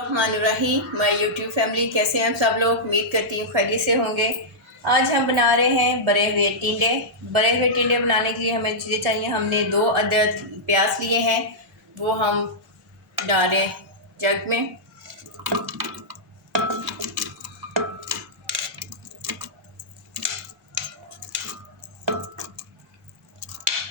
रहमानुर्रहीम। My YouTube family, कैसे हैं सब लोग? उम्मीद करती हूँ खैरियत से होंगे। आज हम बना रहे हैं भरे हुए टिंडे। भरे हुए टिंडे बनाने के लिए हमें चीज़ें चाहिए। हमने 2 अदद प्याज लिए हैं, वो हम डाल रहे हैं जग में।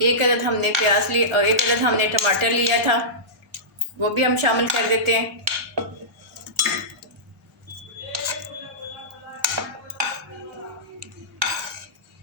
एक अदद हमने प्याज ली और एक अदद हमने टमाटर लिया था, वो भी हम शामिल कर देते हैं।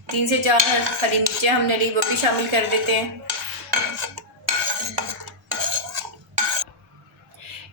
तीन से 4 हरी मिर्चें हमने ली, वो भी शामिल कर देते हैं।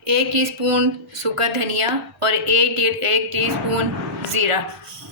1 टीस्पून सूखा धनिया और 1 टीस्पून ज़ीरा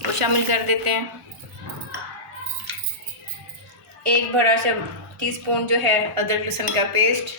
वो शामिल कर देते हैं। 1 बड़ा सा टीस्पून जो है अदरक लहसुन का पेस्ट।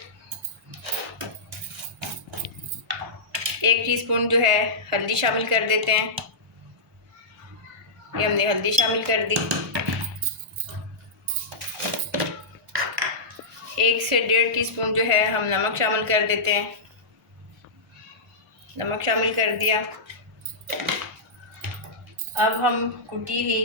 1 टीस्पून जो है हल्दी शामिल कर देते हैं। ये हमने हल्दी शामिल कर दी। 1 से 1.5 टीस्पून जो है हम नमक शामिल कर देते हैं। नमक शामिल कर दिया। अब हम कुटी हुई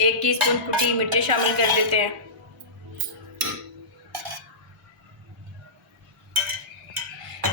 1 टीस्पून कुटी मिर्ची शामिल कर देते हैं।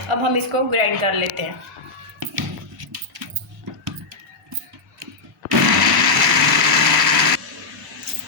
अब हम इसको ग्राइंड कर लेते हैं।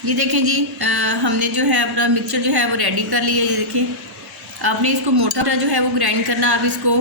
ये देखें जी, हमने जो है अपना मिक्सचर जो है वो रेडी कर लिया। ये देखें, आपने इसको मोटा जो है वो ग्राइंड करना। आप इसको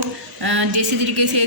देसी तरीके से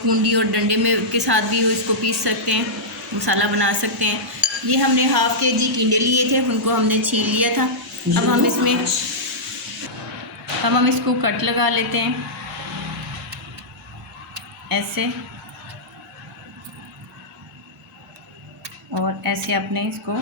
कूंडी और डंडे में के साथ भी इसको पीस सकते हैं, मसाला बना सकते हैं। ये हमने हाफ केजी टिंडे लिए थे, उनको हमने छील लिया था। अब हम इसको कट लगा लेते हैं ऐसे, और ऐसे अपने इसको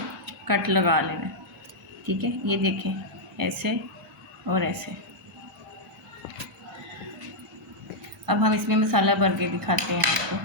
कट लगा लेना। ठीक है, ये देखें, ऐसे और ऐसे। अब हम इसमें मसाला भर के दिखाते हैं आपको।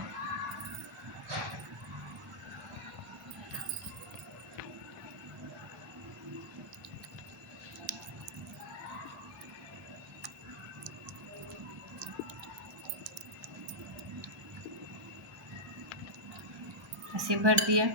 ऐसे भर दिया,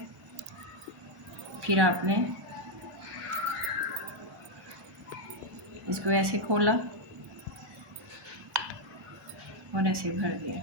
फिर आपने इसको ऐसे खोला और ऐसे भर दिया।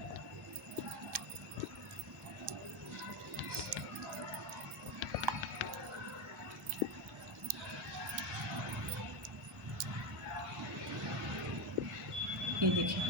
ये देखिए,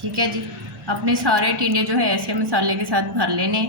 ठीक है जी। अपने सारे टिंडे जो है ऐसे मसाले के साथ भर लेने।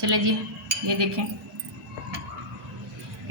चले जी, ये देखें,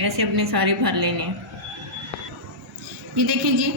ऐसे अपने सारे भर लेने। ये देखें जी,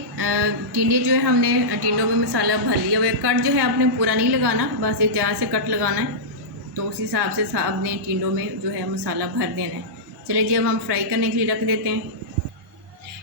टिंडे जो है हमने टिंडों में मसाला भर लिया हुआ है। कट जो है आपने पूरा नहीं लगाना, बस एक जहाँ से कट लगाना है, तो उस हिसाब से आपने टिंडों में जो है मसाला भर देना है। चले जी, अब हम फ्राई करने के लिए रख देते हैं।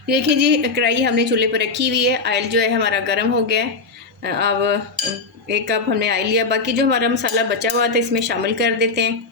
देखिए जी, कढ़ाई हमने चूल्हे पर रखी हुई है। ऑयल जो है हमारा गर्म हो गया है। अब 1 कप हमने ऑयल लिया, बाकी जो हमारा मसाला बचा हुआ था इसमें शामिल कर देते हैं।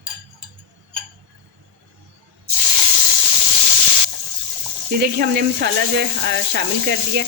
ये देखिए, हमने मसाला जो है शामिल कर दिया।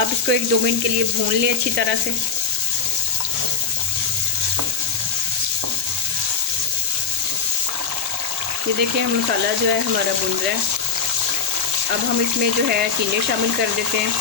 आप इसको 1-2 मिनट के लिए भून लें अच्छी तरह से। ये देखिए, मसाला जो है हमारा भुन रहा है। अब हम इसमें जो है टिंडे शामिल कर देते हैं।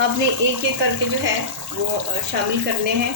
आपने एक-एक करके जो है वो शामिल करने हैं।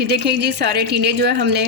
ये देखिए जी, सारे टिंडे जो है हमने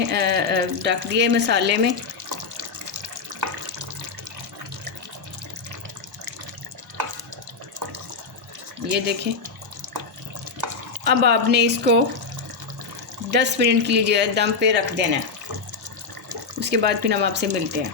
ढक दिए मसाले में। ये देखें, अब आपने इसको 10 मिनट के लिए जो है दम पे रख देना है। उसके बाद फिर हम आपसे मिलते हैं।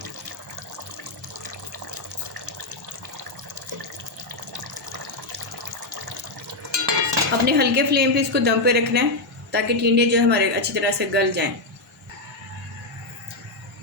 अपने हल्के फ्लेम पे इसको दम पे रखना है ताकि टिंडे जो हमारे अच्छी तरह से गल जाएं।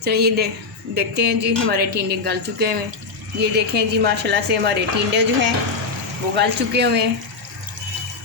चलिए देखते हैं जी, हमारे टिंडे गल चुके हैं। ये देखें जी, माशाल्लाह से हमारे टिंडे जो हैं वो गल चुके हुए हैं।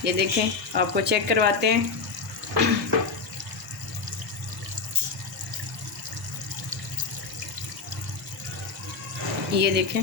ये देखें, आपको चेक करवाते हैं। ये देखें,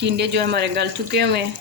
टिंडे जो हमारे गल चुके हुए हैं।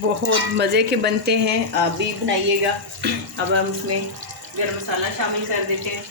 बहुत मज़े के बनते हैं, आप भी बनाइएगा। अब हम इसमें गरम मसाला शामिल कर देते हैं।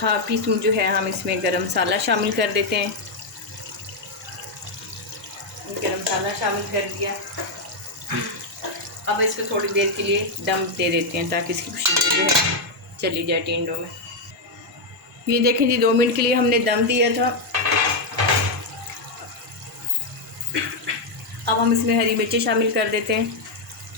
हाफ टी स्पून जो है हम इसमें गरम मसाला शामिल कर देते हैं। गरम मसाला शामिल कर दिया। अब इसको थोड़ी देर के लिए दम दे देते हैं ताकि इसकी खुशबू जो है चली जाए टिंडों में। ये देखें जी, 2 मिनट के लिए हमने दम दिया था। अब हम इसमें हरी मिर्चें शामिल कर देते हैं।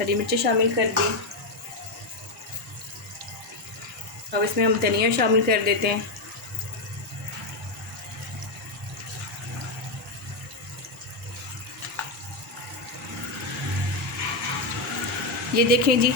हरी मिर्चें शामिल कर दी। अब इसमें हम धनिया शामिल कर देते हैं। ये देखें जी,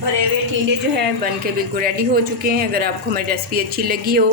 भरे हुए टिंडे जो है बन के बिल्कुल रेडी हो चुके हैं। अगर आपको हमारी रेसिपी अच्छी लगी हो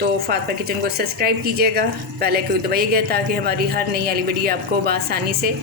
तो फातिमा किचन को सब्सक्राइब कीजिएगा, बेल आइकन दबाइएगा ताकि हमारी हर नई वाली वीडियो आपको आसानी से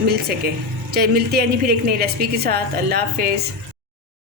मिल सके। चलिए मिलते हैं जी फिर एक नई रेसिपी के साथ। अल्लाह हाफ़िज़।